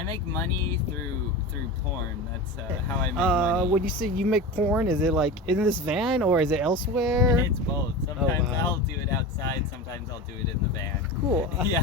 I make money through porn. That's how I make money. When you say you make porn, is it like in this van or is it elsewhere? It's both. Sometimes wow. I'll do it outside. Sometimes I'll do it in the van. Cool. Yeah.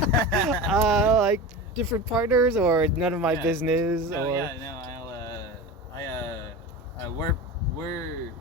Like different partners or none of my business? No, or... yeah, no. We're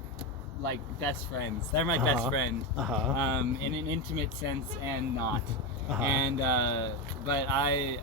like best friends. They're my best friend. In an intimate sense and not. And but I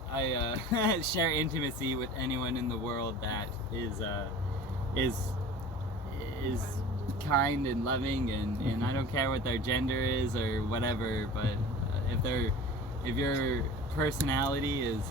share intimacy with anyone in the world that is kind and loving, and I don't care what their gender is or whatever, but if your personality is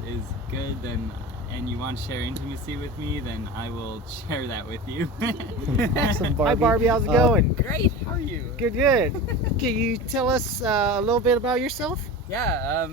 good, then and you want to share intimacy with me, then I will share that with you. Awesome, Barbie. Hi Barbie, how's it going? Great, how are you? Good. Can you tell us a little bit about yourself? Yeah,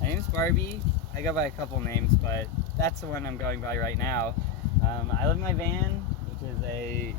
my name's Barbie. I go by a couple names, but that's the one I'm going by right now. I live in my van, which is a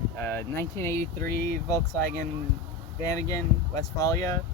1983 Volkswagen Vanagon Westfalia.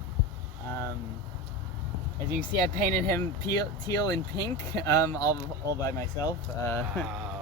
As you can see, I painted him teal and pink, all by myself. Wow.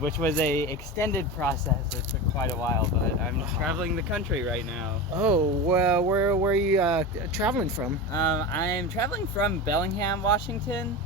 Which was a extended process. It took quite a while, but I'm traveling the country right now. Oh, well, where are you traveling from? I'm traveling from Bellingham, Washington,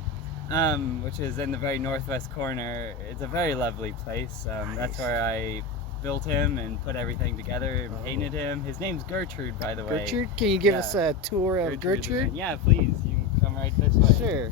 which is in the very northwest corner. It's a very lovely place. Nice. That's where I built him and put everything together and painted him. His name's Gertrude, by the way. Gertrude? Can you give us a tour of Gertrude? Yeah, please. You can come right this way. Sure.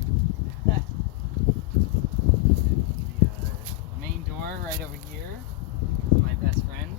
Main door right over here. This is my best friend.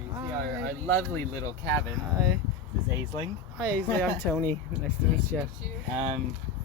You can see our lovely little cabin. Hi. This is Aisling. Hi, Aisley. I'm Tony. Nice to meet you.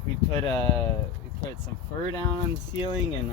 We put some fur down on the ceiling, and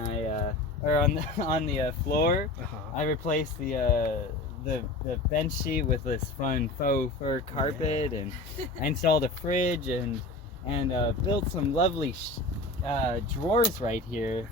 on the floor. I replaced the bench sheet with this fun faux fur carpet, and I installed a fridge and built some lovely drawers right here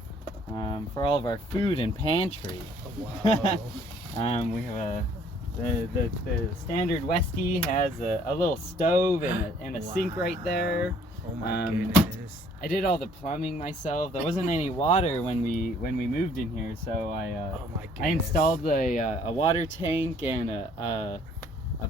for all of our food and pantry. Oh, wow. We have the standard Westie has a little stove and a sink right there. Oh my goodness. I did all the plumbing myself. There wasn't any water when we moved in here, so I installed a water tank and a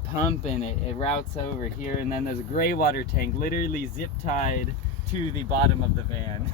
pump, and it routes over here, and then there's a gray water tank literally zip tied to the bottom of the van.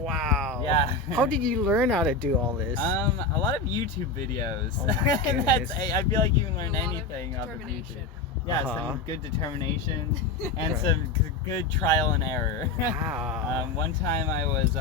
Wow. Yeah. How did you learn how to do all this? A lot of YouTube videos. Oh my goodness. I feel like you can learn anything off of YouTube. Yeah, some good determination and some good trial and error. Wow. One time I was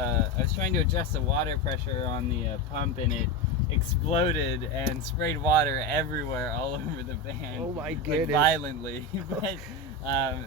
trying to adjust the water pressure on the pump, and it exploded and sprayed water everywhere all over the van. Oh my goodness. Like violently. But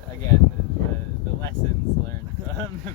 again, the lessons learned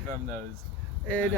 from those. And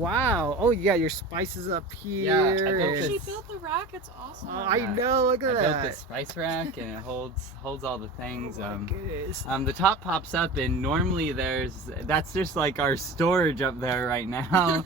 wow. Oh, you got your spices up here. Yeah, She built the rack. It's awesome. Oh, I know. Look at I that. built this spice rack, and it holds all the things. Oh my goodness. The top pops up, and normally that's just like our storage up there right now.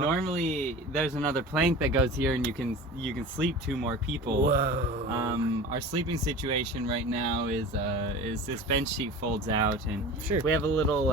Normally there's another plank that goes here, and you can sleep 2 more people. Whoa. Our sleeping situation right now is this bench sheet folds out, and Sure. we have a little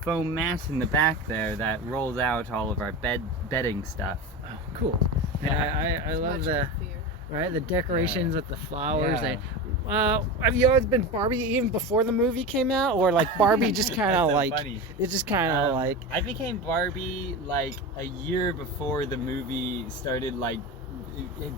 foam mat in the back there that rolls out all of our bedding stuff. Oh, cool. Yeah. I love the decorations with the flowers. Yeah. Have you always been Barbie even before the movie came out, or like Barbie just kind of That's so like funny. it's just kind of like I became Barbie like a year before the movie started like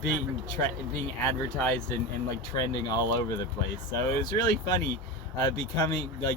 being advertised and like trending all over the place. So it was really funny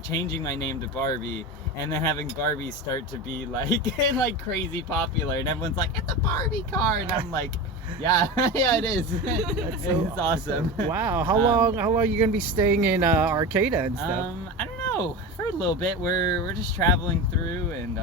changing my name to Barbie, and then having Barbie start to be like like crazy popular, and everyone's like, it's a Barbie car, and I'm like, yeah, yeah, it is. It's awesome. Wow. How long are you gonna be staying in Arcata and stuff? I don't know. For a little bit. We're just traveling through, and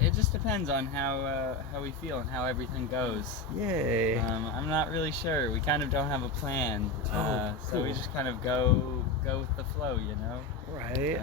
it just depends on how we feel and how everything goes. Yay. I'm not really sure. We kind of don't have a plan. Cool. So we just kind of go with the flow, you know? Right.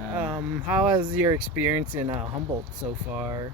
How has your experience in Humboldt so far?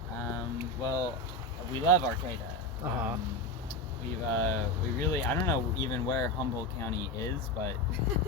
Well, we love Arcata. We really, I don't know even where Humboldt County is, but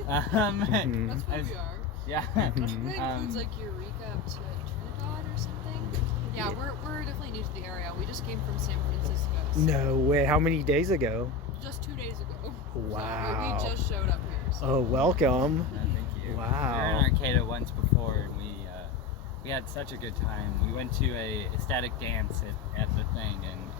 That's where we are. yeah. That includes like Eureka up to Trinidad or something. Yeah, we're definitely new to the area. We just came from San Francisco. So No way. How many days ago? just 2 days ago. Wow. So we just showed up here. So. Oh, welcome. Thank you. Wow. We were in Arcata once before, and we had such a good time. We went to a ecstatic dance at the thing and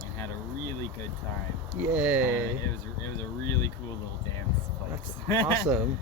had a really good time. Yay. It was a really cool little dance place. That's awesome.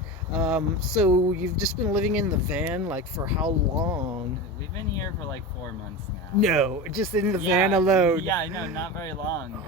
So you've just been living in the van, like, for how long? We've been here for like 4 months now. No, just in the Yeah, van alone. Yeah, I know, not very long.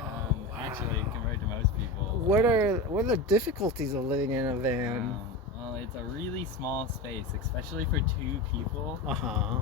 Actually, compared to most people. What are the difficulties of living in a van? Well, it's a really small space, especially for 2 people. Uh-huh.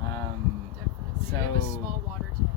Definitely. So we have a small water tank.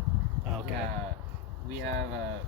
Okay. We have a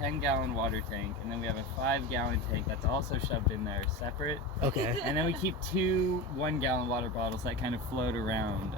10-gallon water tank, and then we have a 5-gallon tank that's also shoved in there separate. Okay. And then we keep 2 1-gallon water bottles that kind of float around,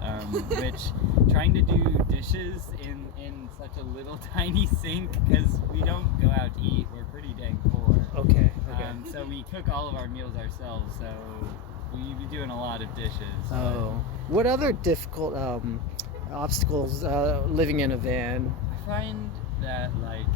which trying to do dishes in such a little tiny sink, because we don't go out to eat, we're pretty dang poor. Okay. So we cook all of our meals ourselves, so we be doing a lot of dishes. Oh. What other difficult obstacles living in a van? I find that, like,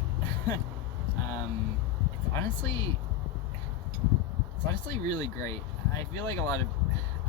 it's honestly really great. I feel like I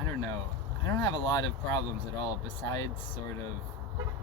don't have a lot of problems at all besides sort of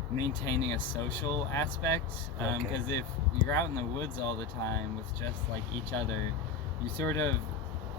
maintaining a social aspect, because if you're out in the woods all the time with just like each other, you sort of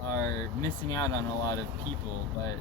are missing out on a lot of people. But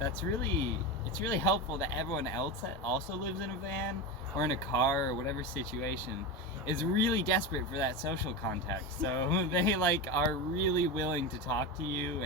it's really helpful that everyone else that also lives in a van or in a car or whatever situation is really desperate for that social contact, so they like are really willing to talk to you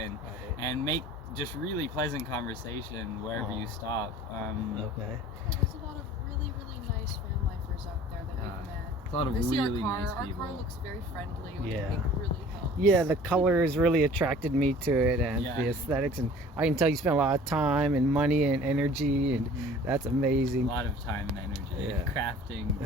and make just really pleasant conversation wherever you stop. Okay. There's a lot of really, really nice van lifers out there that we've met. It's a lot of They see really our car. nice Our people. car looks very friendly, which Yeah. I think really helps. Yeah, the colors really attracted me to it, and Yeah. the aesthetics, and I can tell you spent a lot of time and money and energy, and that's A amazing. lot of time and energy, Yeah. crafting,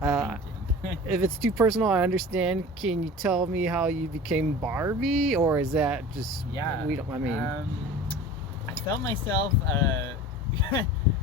painting. If it's too personal, I understand. Can you tell me how you became Barbie, or is that just Yeah. we don't? I mean, I felt myself.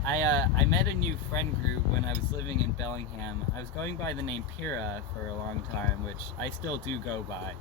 I met a new friend group when I was living in Bellingham. I was going by the name Pira for a long time, which I still do go by,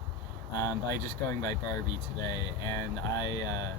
by just going by Barbie today. And I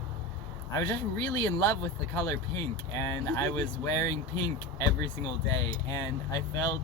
was just really in love with the color pink, and I was wearing pink every single day, and I felt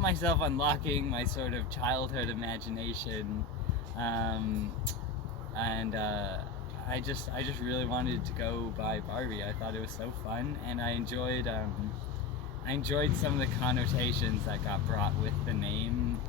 myself unlocking my sort of childhood imagination, and I just really wanted to go by Barbie. I thought it was so fun, and I enjoyed some of the connotations that got brought with the name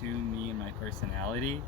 to me and my personality,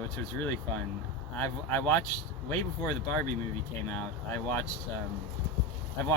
which was really fun. I watched way before the Barbie movie came out. I've watched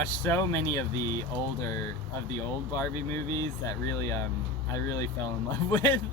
so many of the old Barbie movies that really I really fell in love with.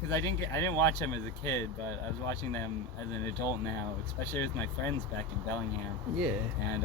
Because I didn't watch them as a kid, but I was watching them as an adult now, especially with my friends back in Bellingham. yeah. And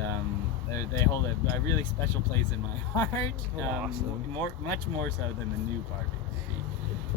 they hold a really special place in my heart, Awesome. much more so than the new Barbie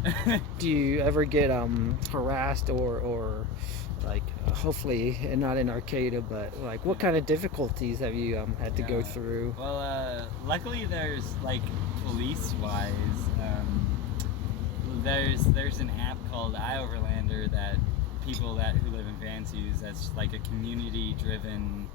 movie. Do you ever get harassed or like hopefully and not in Arcata, but like what kind of difficulties have you had to go Yeah. through? Well, luckily there's like police-wise, there's an app called iOverlander that people who live in vans use. That's like a community-driven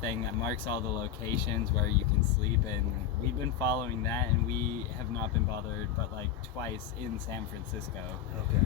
thing that marks all the locations where you can sleep, and we've been following that, and we have not been bothered but like twice in San Francisco. Okay.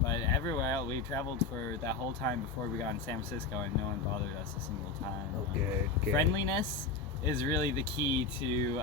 But everywhere else, we traveled for that whole time before we got in San Francisco, and no one bothered us a single time. Good. Friendliness is really the key to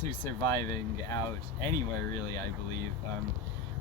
to surviving out anywhere, really, I believe.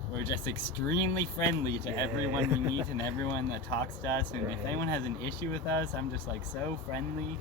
We're just extremely friendly to everyone we meet and everyone that talks to us, and if anyone has an issue with us, I'm just like so friendly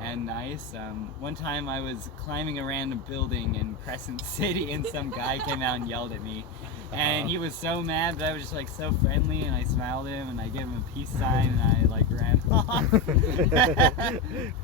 and nice. One time I was climbing a random building in Crescent City, and some guy came out and yelled at me, and he was so mad, but I was just like so friendly, and I smiled at him and I gave him a peace sign, and I like ran off.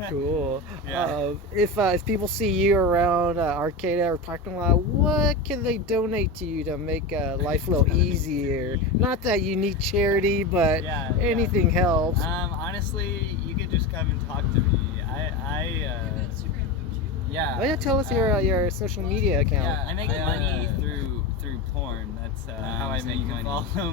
Cool. Yeah. If people see you around Arcata or parking lot, what can they donate to you to make life a little easier? Not that you need charity, but Yeah, anything helps. Honestly, you could just come and talk to me. You have Instagram, don't you? Yeah. Oh yeah, tell us your social media account. Yeah, I make money through porn. That's how I make money. Follow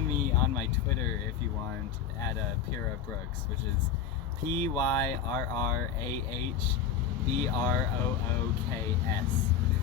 me on my Twitter if you want at Pyrrha Brooks, which is PYRRAHBROOKS.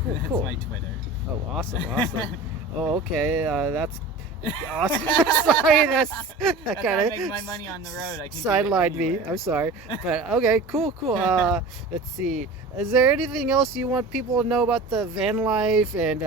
Cool, That's cool. my Twitter. Oh, awesome. Oh, okay. That's awesome. Sorry, that That's kind how I of make my money on the road. I can sidelined do it me. anywhere. I'm sorry, but okay, cool. Let's see. Is there anything else you want people to know about the van life and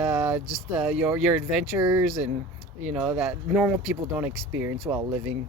just your adventures and that normal people don't experience while living?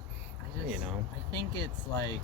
I think it's like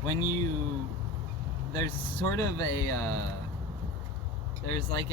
when there's sort of there's like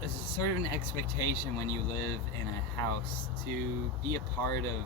there's sort of an expectation when you live in a house to be a part of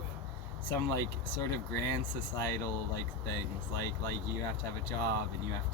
some like sort of grand societal like things, like you have to have a job and you have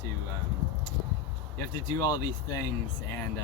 to do all these things and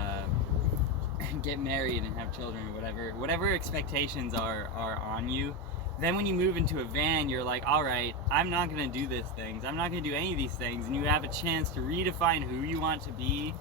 get married and have children or whatever expectations are on you. Then when you move into a van, you're like, all right, I'm not going to do these things. I'm not going to do any of these things. And you have a chance to redefine who you want to be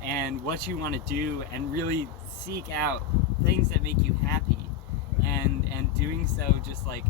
and what you want to do and really seek out things that make you happy. And doing so just like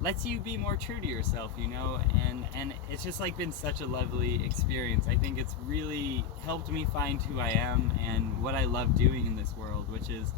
lets you be more true to yourself, and it's just like been such a lovely experience. I think it's really helped me find who I am and what I love doing in this world, which is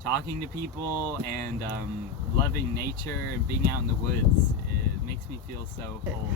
talking to people and loving nature and being out in the woods. It makes me feel so whole.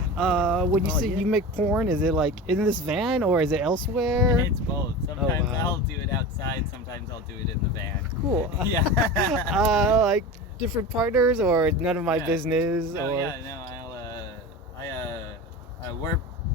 When you say you make porn, is it like in this van or is it elsewhere? It's both. Sometimes wow. I'll do it outside, sometimes I'll do it in the van. Cool. Yeah. Like different partners or none of my business? No, or... yeah, no,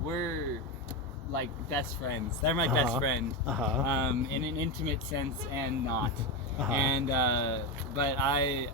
we're like best friends. They're my best friend. In an intimate sense and not. And but I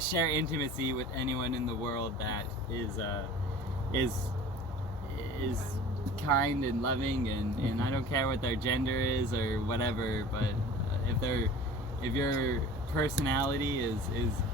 share intimacy with anyone in the world that is kind and loving, and I don't care what their gender is or whatever, but if your personality is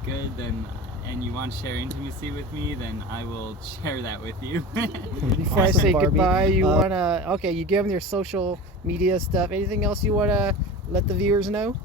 good, then and you want to share intimacy with me, then I will share that with you. Before I say Barbie. goodbye, you you give them your social media stuff. Anything else you wanna let the viewers know?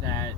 That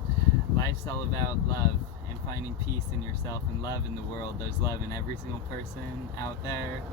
life's all about love and finding peace in yourself and love in the world. There's love in every single person out there,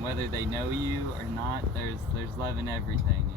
whether they know you or not. There's love in everything,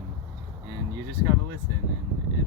and you just gotta listen, and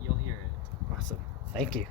you'll hear it. Awesome. Thank you.